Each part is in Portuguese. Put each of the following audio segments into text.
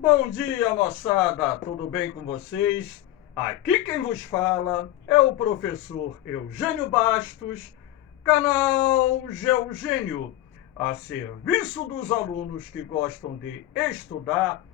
Bom dia, moçada! Tudo bem com vocês? Aqui quem vos fala é o professor Eugênio Bastos, canal Geugênio, a serviço dos alunos que gostam de estudar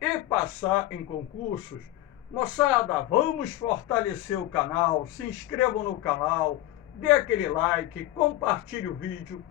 e passar em concursos. Moçada, vamos fortalecer o canal, se inscrevam no canal, dê aquele like, compartilhe o vídeo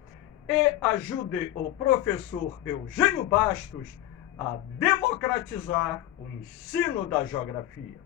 e ajude o professor Eugênio Bastos a democratizar o ensino da geografia.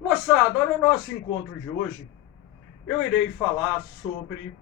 Moçada, no nosso encontro de hoje, eu irei falar sobre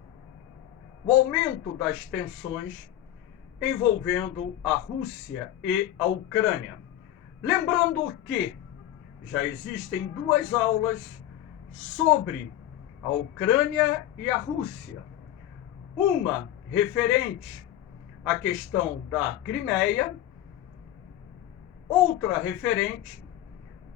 o aumento das tensões envolvendo a Rússia e a Ucrânia. Lembrando que já existem duas aulas sobre a Ucrânia e a Rússia. Uma referente à questão da Crimeia, outra referente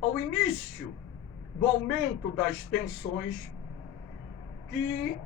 ao início do aumento das tensões que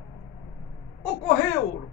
ocorreu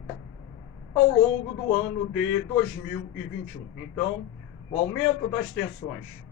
ao longo do ano de 2021. Então, o aumento das tensões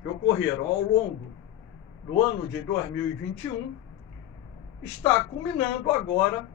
que ocorreram ao longo do ano de 2021 está culminando agora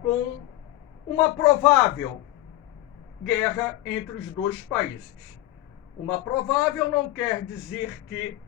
com uma provável guerra entre os dois países. Uma provável não quer dizer que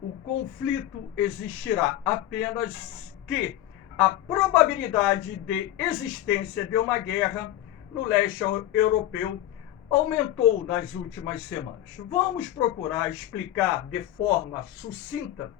o conflito existirá, apenas que a probabilidade de existência de uma guerra no leste europeu aumentou nas últimas semanas. Vamos procurar explicar de forma sucinta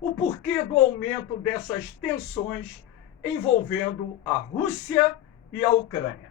o porquê do aumento dessas tensões envolvendo a Rússia e a Ucrânia.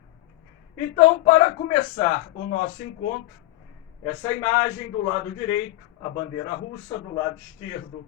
Então, para começar o nosso encontro, essa imagem do lado direito, a bandeira russa, do lado esquerdo,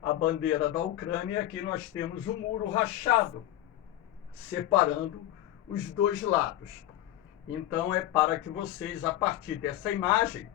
a bandeira da Ucrânia. Aqui nós temos um muro rachado, separando os dois lados. Então é para que vocês, a partir dessa imagem,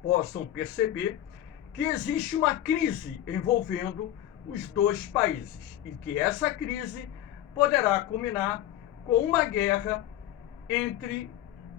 possam perceber que existe uma crise envolvendo os dois países e que essa crise poderá culminar com uma guerra entre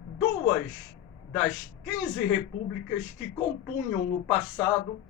duas das 15 repúblicas que compunham no passado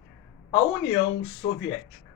a União Soviética.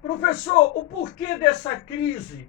Professor, o porquê dessa crise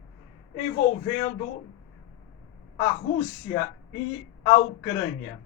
envolvendo a Rússia e a Ucrânia?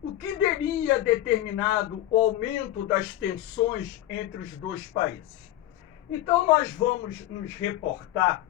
O que teria determinado o aumento das tensões entre os dois países? Então nós vamos nos reportar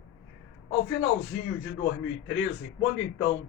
ao finalzinho de 2013, quando então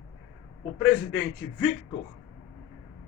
o presidente Viktor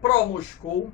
pró-Moscou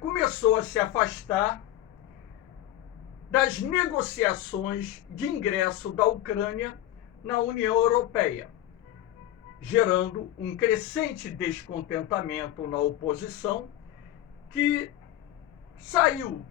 começou a se afastar das negociações de ingresso da Ucrânia na União Europeia, gerando um crescente descontentamento na oposição, que saiu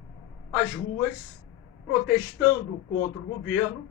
às ruas protestando contra o governo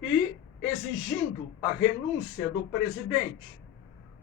e exigindo a renúncia do presidente.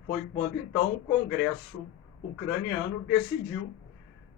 Foi quando então o Congresso ucraniano decidiu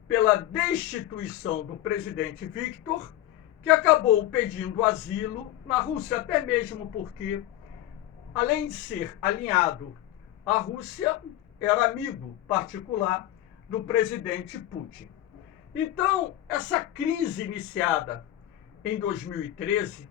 pela destituição do presidente Viktor, que acabou pedindo asilo na Rússia, até mesmo porque, além de ser alinhado à Rússia, era amigo particular do presidente Putin. Então, essa crise iniciada em 2013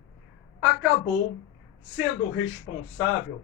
acabou sendo responsável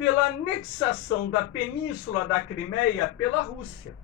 pela anexação da Península da Crimeia pela Rússia.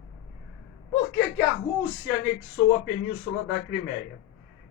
Por que a Rússia anexou a Península da Crimeia?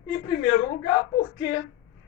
Em primeiro lugar, porque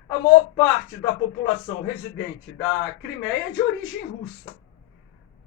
a maior parte da população residente da Crimeia é de origem russa.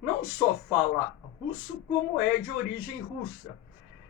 Não só fala russo, como é de origem russa.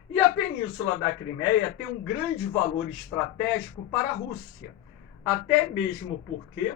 E a Península da Crimeia tem um grande valor estratégico para a Rússia, até mesmo porque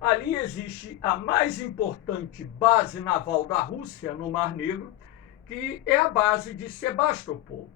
ali existe a mais importante base naval da Rússia no Mar Negro, que é a base de Sebastopol.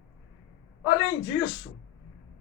Além disso,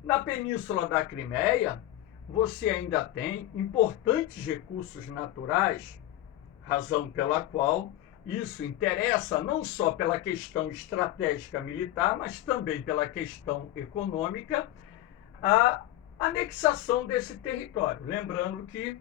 na Península da Crimeia, você ainda tem importantes recursos naturais, razão pela qual isso interessa não só pela questão estratégica militar, mas também pela questão econômica, a anexação desse território. Lembrando que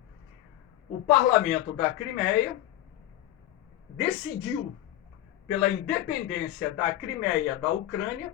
o parlamento da Crimeia decidiu pela independência da Crimeia da Ucrânia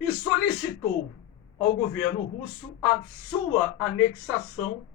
e solicitou ao governo russo a sua anexação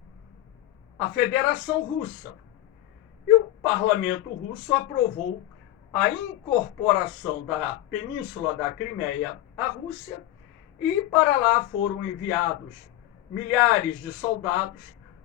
à Federação Russa. E o parlamento russo aprovou a incorporação da Península da Crimeia à Rússia, e para lá foram enviados milhares de soldados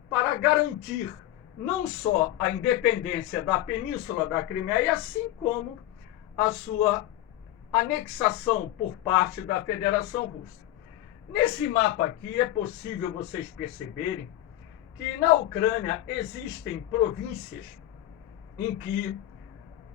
para garantir não só a independência da Península da Crimeia, assim como a sua anexação por parte da Federação Russa. Nesse mapa aqui é possível vocês perceberem que na Ucrânia existem províncias em que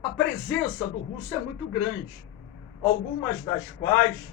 a presença do russo é muito grande, algumas das quais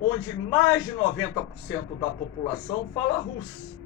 onde mais de 90% da população fala russo.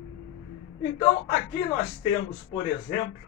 Então, aqui nós temos, por exemplo,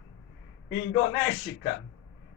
em Donetsk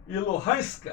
e Luhansk,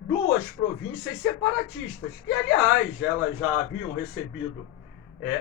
duas províncias separatistas, que, aliás, elas já haviam recebido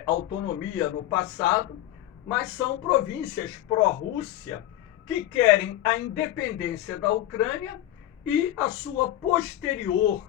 autonomia no passado, mas são províncias pró-Rússia que querem a independência da Ucrânia e a sua posterior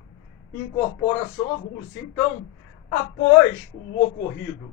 incorporação à Rússia. Então, após o ocorrido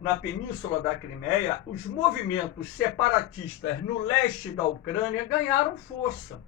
na Península da Crimeia, os movimentos separatistas no leste da Ucrânia ganharam força.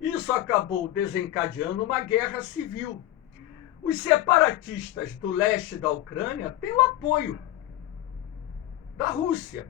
Isso acabou desencadeando uma guerra civil. Os separatistas do leste da Ucrânia têm o apoio da Rússia,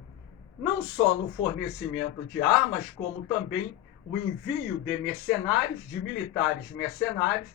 não só no fornecimento de armas, como também o envio de mercenários, de militares mercenários,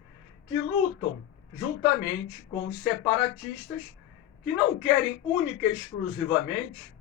que lutam juntamente com os separatistas, que não querem única e exclusivamente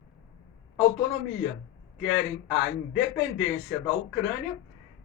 autonomia, querem a independência da Ucrânia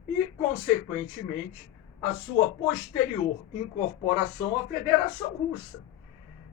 e, consequentemente, a sua posterior incorporação à Federação Russa.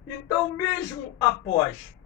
Então, mesmo após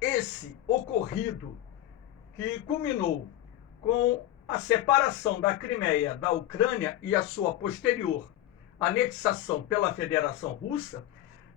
esse ocorrido, que culminou com a separação da Crimeia da Ucrânia e a sua posterior anexação pela Federação Russa,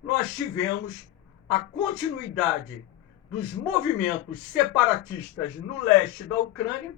nós tivemos a continuidade dos movimentos separatistas no leste da Ucrânia,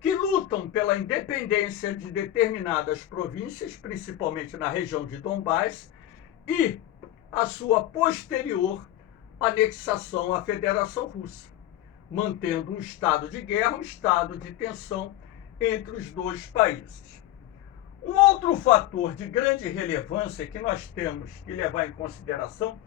que lutam pela independência de determinadas províncias, principalmente na região de Donbás, e a sua posterior anexação à Federação Russa, mantendo um estado de guerra, um estado de tensão entre os dois países. Um outro fator de grande relevância que nós temos que levar em consideração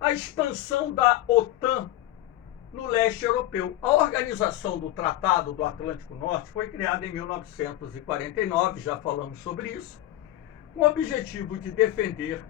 a expansão da OTAN no leste europeu. A Organização do Tratado do Atlântico Norte foi criada em 1949, já falamos sobre isso, com o objetivo de defender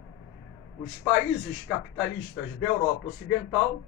os países capitalistas da Europa Ocidental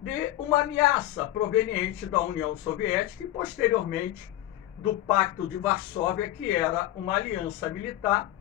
de uma ameaça proveniente da União Soviética e, posteriormente, do Pacto de Varsóvia, que era uma aliança militar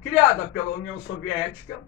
criada pela União Soviética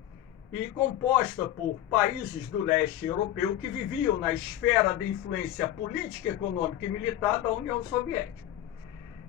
e composta por países do leste europeu que viviam na esfera de influência política, econômica e militar da União Soviética.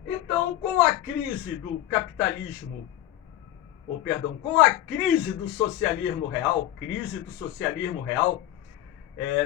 Então, com a crise do capitalismo, com a crise do socialismo real,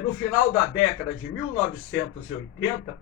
no final da década de 1980,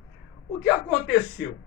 o que aconteceu?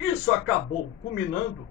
Isso acabou culminando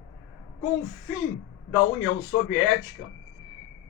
com o fim da União Soviética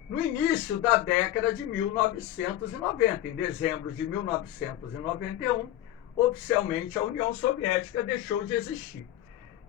no início da década de 1990. Em dezembro de 1991, oficialmente a União Soviética deixou de existir.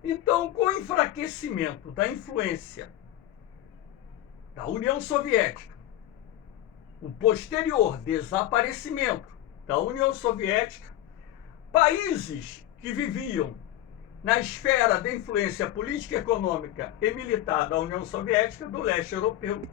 Então, com o enfraquecimento da influência da União Soviética, o posterior desaparecimento da União Soviética, países que viviam na esfera de influência política, econômica e militar da União Soviética, do leste europeu,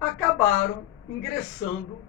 acabaram ingressando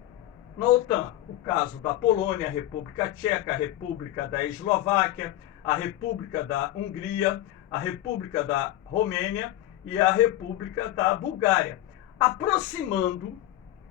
na OTAN. O caso da Polônia, a República Tcheca, a República da Eslováquia, a República da Hungria, a República da Romênia e a República da Bulgária, aproximando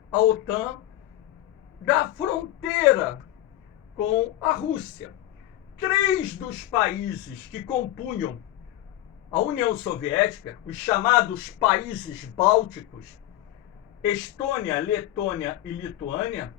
a OTAN da fronteira com a Rússia. 3 dos países que compunham a União Soviética, os chamados países bálticos, Estônia, Letônia e Lituânia,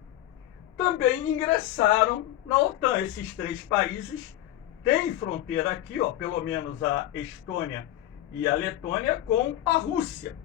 também ingressaram na OTAN. Esses 3 países têm fronteira aqui, pelo menos a Estônia e a Letônia, com a Rússia.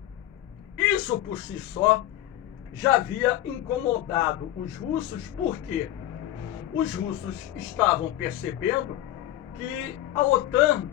Isso por si só já havia incomodado os russos, porque os russos estavam percebendo que a OTAN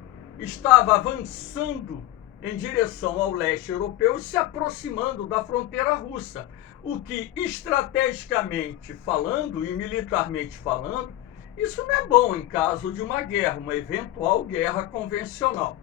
estava avançando em direção ao leste europeu e se aproximando da fronteira russa, o que, estrategicamente falando e militarmente falando, isso não é bom em caso de uma guerra, uma eventual guerra convencional.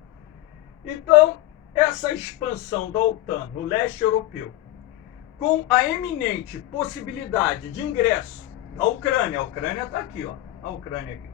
Então, essa expansão da OTAN no leste europeu, com a eminente possibilidade de ingresso da Ucrânia, a Ucrânia está aqui, ó, a Ucrânia aqui, ó,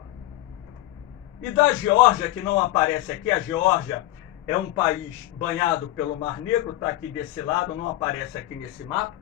e da Geórgia, que não aparece aqui, a Geórgia é um país banhado pelo Mar Negro, está aqui desse lado, não aparece aqui nesse mapa.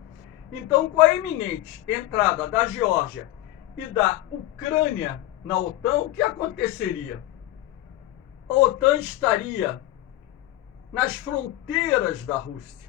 Então, com a eminente entrada da Geórgia e da Ucrânia na OTAN, o que aconteceria? A OTAN estaria nas fronteiras da Rússia.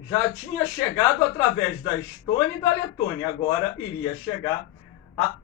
Já tinha chegado através da Estônia e da Letônia, agora iria chegar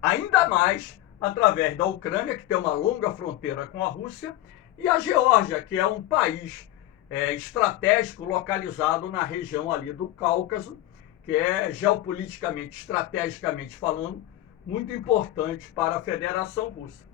ainda mais através da Ucrânia, que tem uma longa fronteira com a Rússia, e a Geórgia, que é um país estratégico localizado na região ali do Cáucaso, que é geopoliticamente, estrategicamente falando, muito importante para a Federação Russa.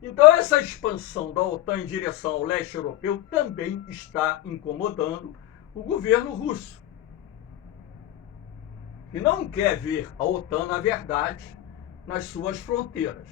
Então, essa expansão da OTAN em direção ao leste europeu também está incomodando o governo russo, que não quer ver a OTAN, na verdade, nas suas fronteiras.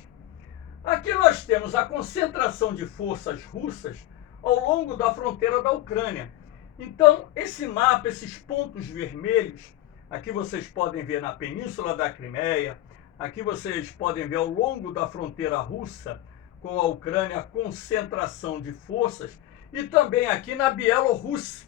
Aqui nós temos a concentração de forças russas ao longo da fronteira da Ucrânia. Então, esse mapa, esses pontos vermelhos, aqui vocês podem ver na Península da Crimeia, aqui vocês podem ver ao longo da fronteira russa com a Ucrânia a concentração de forças, e também aqui na Bielorrússia,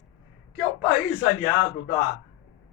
que é um país aliado da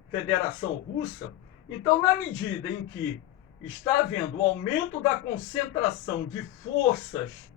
Federação Russa. Então, na medida em que está havendo o aumento da concentração de forças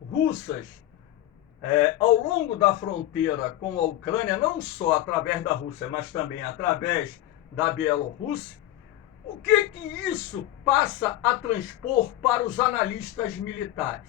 russas ao longo da fronteira com a Ucrânia, não só através da Rússia, mas também através da Bielorrússia, o que isso passa a transpor para os analistas militares?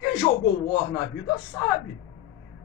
Quem jogou War na vida sabe.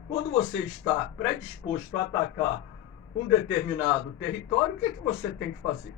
Quando você está predisposto a atacar um determinado território, o que você tem que fazer?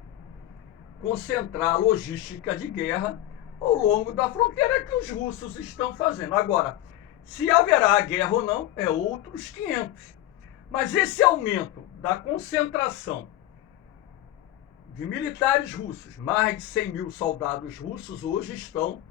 Concentrar a logística de guerra ao longo da fronteira, que os russos estão fazendo. Agora, se haverá guerra ou não, é outros 500. Mas esse aumento da concentração de militares russos, mais de 100 mil soldados russos hoje estão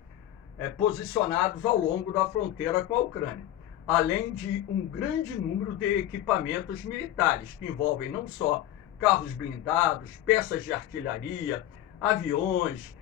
posicionados ao longo da fronteira com a Ucrânia, além de um grande número de equipamentos militares, que envolvem não só carros blindados, peças de artilharia, aviões,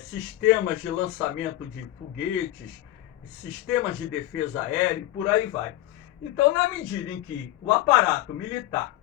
sistemas de lançamento de foguetes, sistemas de defesa aérea, e por aí vai. Então, na medida em que o aparato militar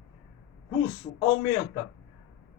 russo aumenta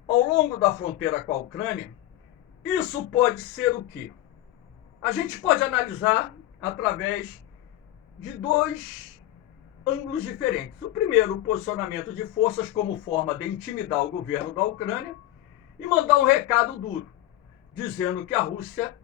ao longo da fronteira com a Ucrânia, isso pode ser o quê? A gente pode analisar através de dois ângulos diferentes. O primeiro, o posicionamento de forças como forma de intimidar o governo da Ucrânia e mandar um recado duro, dizendo que a Rússia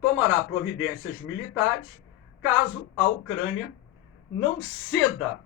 tomará providências militares caso a Ucrânia não ceda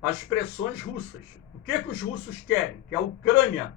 às pressões russas. O que os russos querem? Que a Ucrânia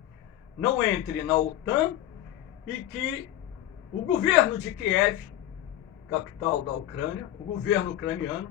não entre na OTAN e que o governo de Kiev, capital da Ucrânia, o governo ucraniano,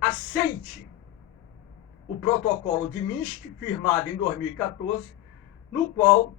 aceite o protocolo de Minsk, firmado em 2014, no qual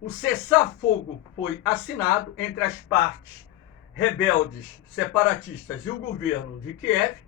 o cessar-fogo foi assinado entre as partes rebeldes separatistas e o governo de Kiev,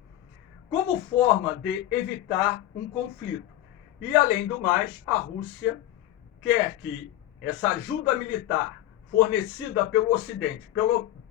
como forma de evitar um conflito. E, além do mais, a Rússia quer que essa ajuda militar fornecida pelo Ocidente,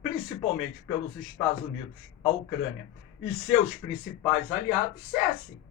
principalmente pelos Estados Unidos, à Ucrânia e seus principais aliados, cessem.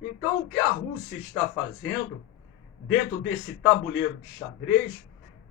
Então, o que a Rússia está fazendo dentro desse tabuleiro de xadrez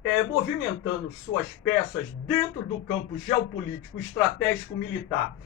é movimentando suas peças dentro do campo geopolítico, estratégico, militar,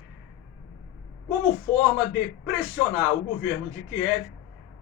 como forma de pressionar o governo de Kiev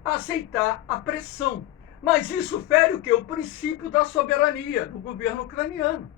a aceitar a pressão. Mas isso fere o quê? O princípio da soberania do governo ucraniano.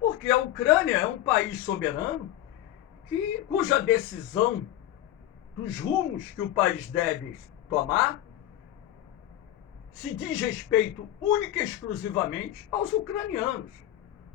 Porque a Ucrânia é um país soberano cuja decisão dos rumos que o país deve tomar se diz respeito única e exclusivamente aos ucranianos,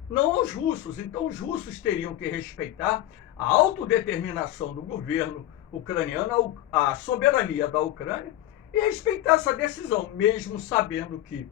não aos russos. Então, os russos teriam que respeitar a autodeterminação do governo ucraniano, a soberania da Ucrânia, e respeitar essa decisão, mesmo sabendo que,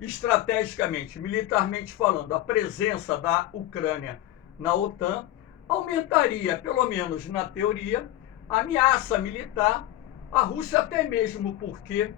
estrategicamente, militarmente falando, a presença da Ucrânia na OTAN aumentaria, pelo menos na teoria, a ameaça militar à Rússia, até mesmo porque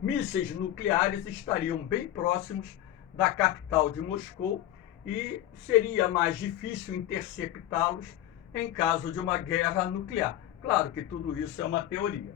mísseis nucleares estariam bem próximos da capital de Moscou e seria mais difícil interceptá-los em caso de uma guerra nuclear. Claro que tudo isso é uma teoria.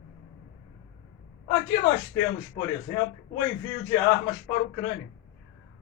Aqui nós temos, por exemplo, o envio de armas para a Ucrânia.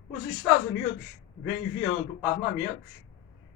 Os Estados Unidos vem enviando armamentos,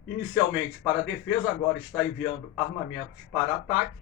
inicialmente para a defesa, agora está enviando armamentos para ataque,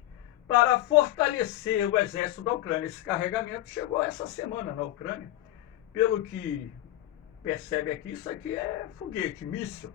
para fortalecer o exército da Ucrânia. Esse carregamento chegou essa semana na Ucrânia. Pelo que percebe aqui, isso aqui é foguete, míssil.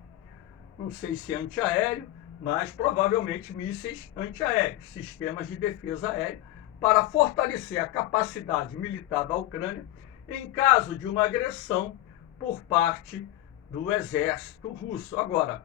Não sei se antiaéreo, mas provavelmente mísseis antiaéreos, sistemas de defesa aérea, para fortalecer a capacidade militar da Ucrânia em caso de uma agressão por parte do exército russo. Agora,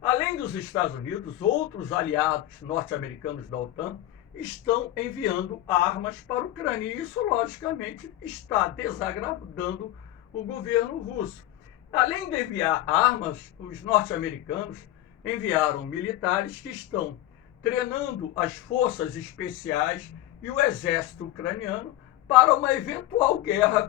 além dos Estados Unidos, outros aliados norte-americanos da OTAN estão enviando armas para a Ucrânia. E isso, logicamente, está desagradando o governo russo. Além de enviar armas, os norte-americanos enviaram militares que estão treinando as forças especiais e o exército ucraniano para uma eventual guerra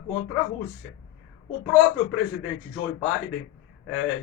contra a Rússia. O próprio presidente Joe Biden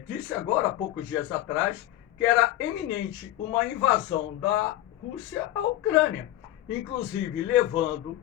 disse agora, há poucos dias atrás, que era eminente uma invasão da Rússia à Ucrânia, inclusive levando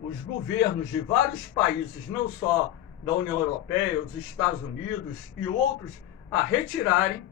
os governos de vários países, não só da União Europeia, os Estados Unidos e outros, a retirarem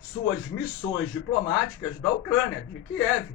suas missões diplomáticas da Ucrânia, de Kiev,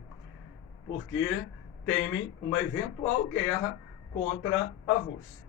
porque temem uma eventual guerra contra a Rússia.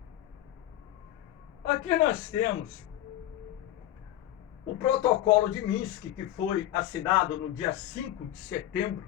Aqui nós temos o protocolo de Minsk, que foi assinado no dia 5 de setembro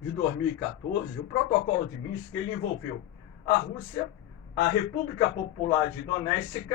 de 2014. O protocolo de Minsk, ele envolveu a Rússia, a República Popular de Donetsk,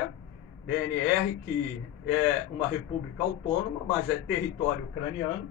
DNR, que é uma república autônoma, mas é território ucraniano,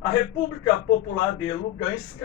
a República Popular de Lugansk,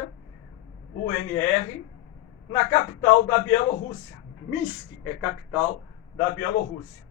UNR, na capital da Bielorrússia. Minsk é capital da Bielorrússia.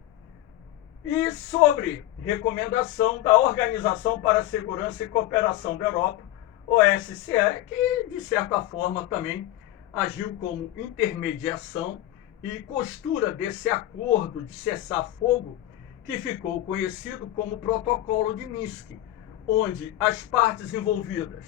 E sobre recomendação da Organização para a Segurança e Cooperação da Europa, OSCE, que de certa forma também agiu como intermediação e costura desse acordo de cessar-fogo que ficou conhecido como Protocolo de Minsk, onde as partes envolvidas,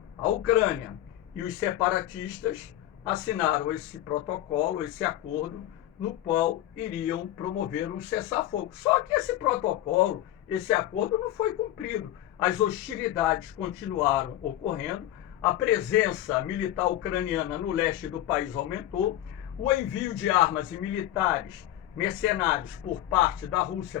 a Ucrânia e os separatistas, assinaram esse protocolo, esse acordo, no qual iriam promover um cessar-fogo. Só que esse protocolo, esse acordo não foi cumprido. As hostilidades continuaram ocorrendo, a presença militar ucraniana no leste do país aumentou, o envio de armas e militares mercenários por parte da Rússia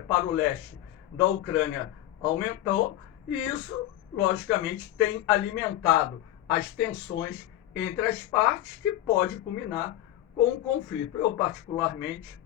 para o leste da Ucrânia aumentou, e isso, logicamente, tem alimentado as tensões entre as partes, que pode culminar com um conflito. Eu, particularmente,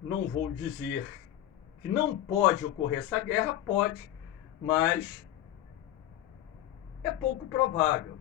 não vou dizer que não pode ocorrer essa guerra, pode, mas é pouco provável.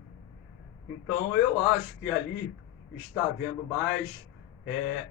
Então, eu acho que ali está havendo mais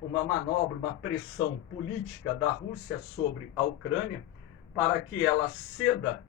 uma manobra, uma pressão política da Rússia sobre a Ucrânia para que ela ceda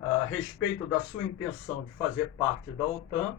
a respeito da sua intenção de fazer parte da OTAN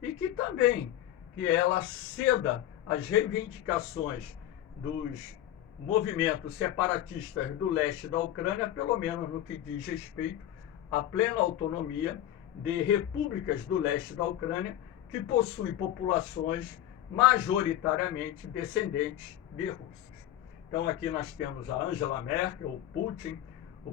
e que ela ceda as reivindicações dos movimentos separatistas do leste da Ucrânia, pelo menos no que diz respeito à plena autonomia de repúblicas do leste da Ucrânia, que possuem populações majoritariamente descendentes de russos. Então aqui nós temos a Angela Merkel, o Putin, o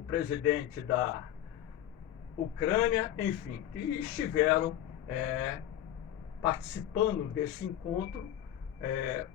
presidente da Ucrânia, enfim, que estiveram participando desse encontro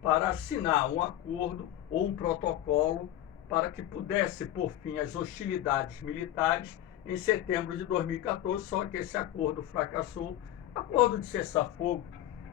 para assinar um acordo ou um protocolo para que pudesse pôr fim às hostilidades militares em setembro de 2014, só que esse acordo fracassou. Acordo de cessar-fogo,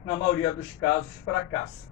na maioria dos casos, fracassa.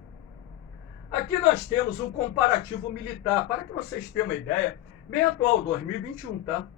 Aqui nós temos um comparativo militar, para que vocês tenham uma ideia, bem atual, 2021, tá?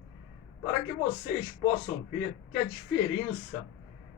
Para que vocês possam ver que a diferença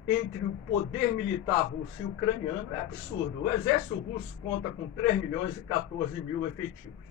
entre o poder militar russo e ucraniano é absurdo. O exército russo conta com 3 milhões e 14 mil efetivos.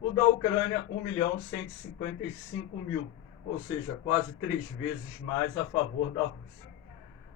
O da Ucrânia, 1.155.000, ou seja, quase 3 vezes mais a favor da Rússia.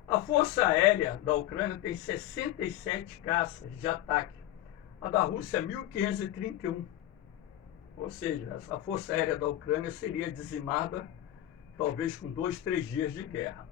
A Força Aérea da Ucrânia tem 67 caças de ataque. A da Rússia, 1.531. Ou seja, a Força Aérea da Ucrânia seria dizimada talvez com 2, 3 dias de guerra.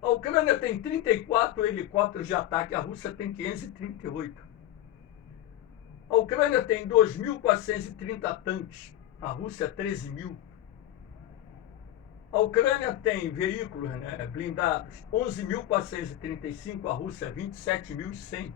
A Ucrânia tem 34 helicópteros de ataque, a Rússia tem 538. A Ucrânia tem 2.430 tanques, a Rússia 13.000. A Ucrânia tem veículos blindados, 11.435, a Rússia 27.100.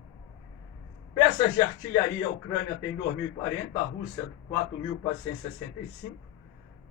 Peças de artilharia, a Ucrânia tem 2.040, a Rússia 4.465.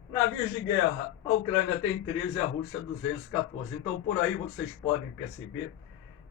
Navios de guerra, a Ucrânia tem 13, a Rússia 214. Então, por aí vocês podem perceber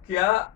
que há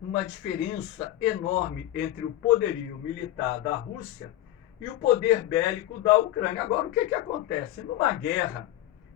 uma diferença enorme entre o poderio militar da Rússia e o poder bélico da Ucrânia. Agora, o que acontece? Numa guerra,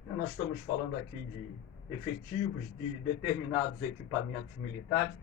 nós estamos falando aqui de efetivos, de determinados equipamentos militares,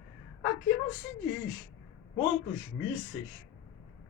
aqui não se diz quantos mísseis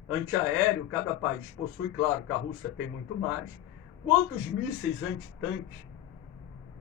antiaéreo cada país possui, claro que a Rússia tem muito mais, quantos mísseis antitanques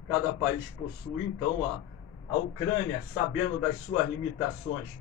cada país possui. Então, a Ucrânia, sabendo das suas limitações,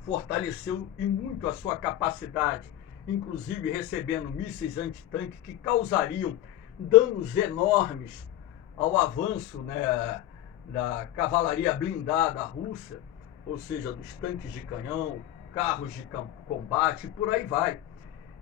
fortaleceu e muito a sua capacidade, inclusive recebendo mísseis antitanque que causariam danos enormes ao avanço da cavalaria blindada russa, ou seja, dos tanques de canhão, carros de combate, por aí vai.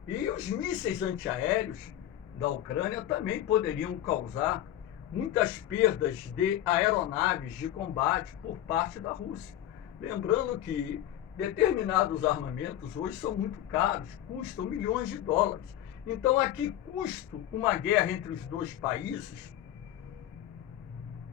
E os mísseis antiaéreos da Ucrânia também poderiam causar muitas perdas de aeronaves de combate por parte da Rússia. Lembrando que determinados armamentos hoje são muito caros, custam milhões de dólares. Então, a que custo uma guerra entre os dois países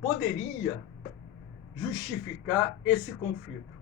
poderia justificar esse conflito?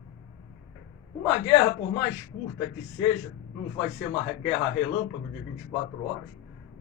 Uma guerra, por mais curta que seja, não vai ser uma guerra relâmpago de 24 horas,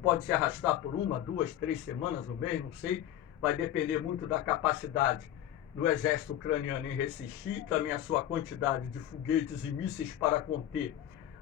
pode se arrastar por 1, 2, 3 semanas, um mês, não sei, vai depender muito da capacidade do exército ucraniano em resistir, também a sua quantidade de foguetes e mísseis para conter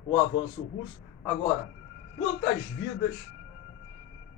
o avanço russo. Agora, quantas vidas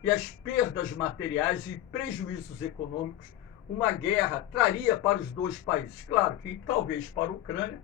e as perdas materiais e prejuízos econômicos uma guerra traria para os dois países? Claro que talvez para a Ucrânia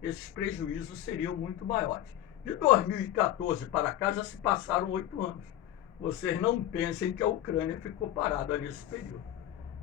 esses prejuízos seriam muito maiores. De 2014 para cá já se passaram 8 anos. Vocês não pensem que a Ucrânia ficou parada nesse período,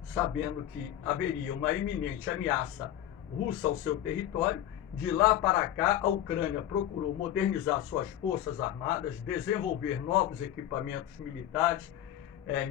sabendo que haveria uma iminente ameaça russa ao seu território. De lá para cá, a Ucrânia procurou modernizar suas forças armadas, desenvolver novos equipamentos militares,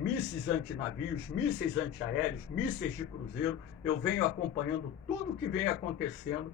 mísseis antinavios, mísseis antiaéreos, mísseis de cruzeiro. Eu venho acompanhando tudo o que vem acontecendo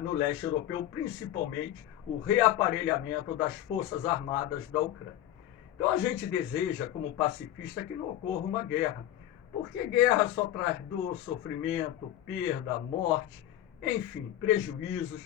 no leste europeu, principalmente o reaparelhamento das forças armadas da Ucrânia. Então a gente deseja, como pacifista, que não ocorra uma guerra, porque guerra só traz dor, sofrimento, perda, morte, enfim, prejuízos.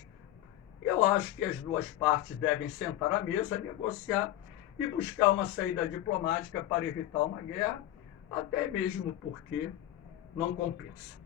Eu acho que as duas partes devem sentar à mesa, negociar e buscar uma saída diplomática para evitar uma guerra, até mesmo porque não compensa.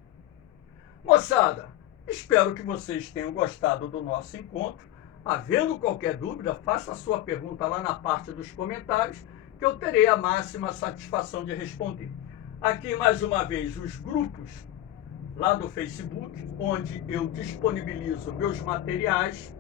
Moçada, espero que vocês tenham gostado do nosso encontro. Havendo qualquer dúvida, faça a sua pergunta lá na parte dos comentários, que eu terei a máxima satisfação de responder. Aqui, mais uma vez, os grupos lá do Facebook, onde eu disponibilizo meus materiais,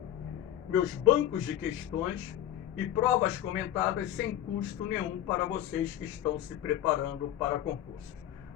meus bancos de questões e provas comentadas sem custo nenhum para vocês que estão se preparando para concursos.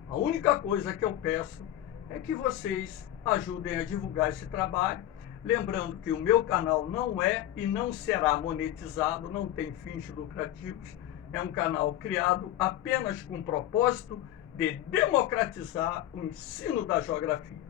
A única coisa que eu peço é que vocês ajudem a divulgar esse trabalho. Lembrando que o meu canal não é e não será monetizado, não tem fins lucrativos. É um canal criado apenas com o propósito de democratizar o ensino da geografia.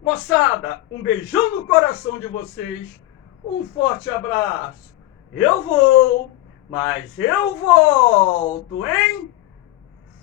Moçada, um beijão no coração de vocês, um forte abraço. Eu vou, mas eu volto, hein?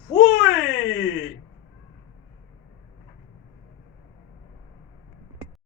Fui!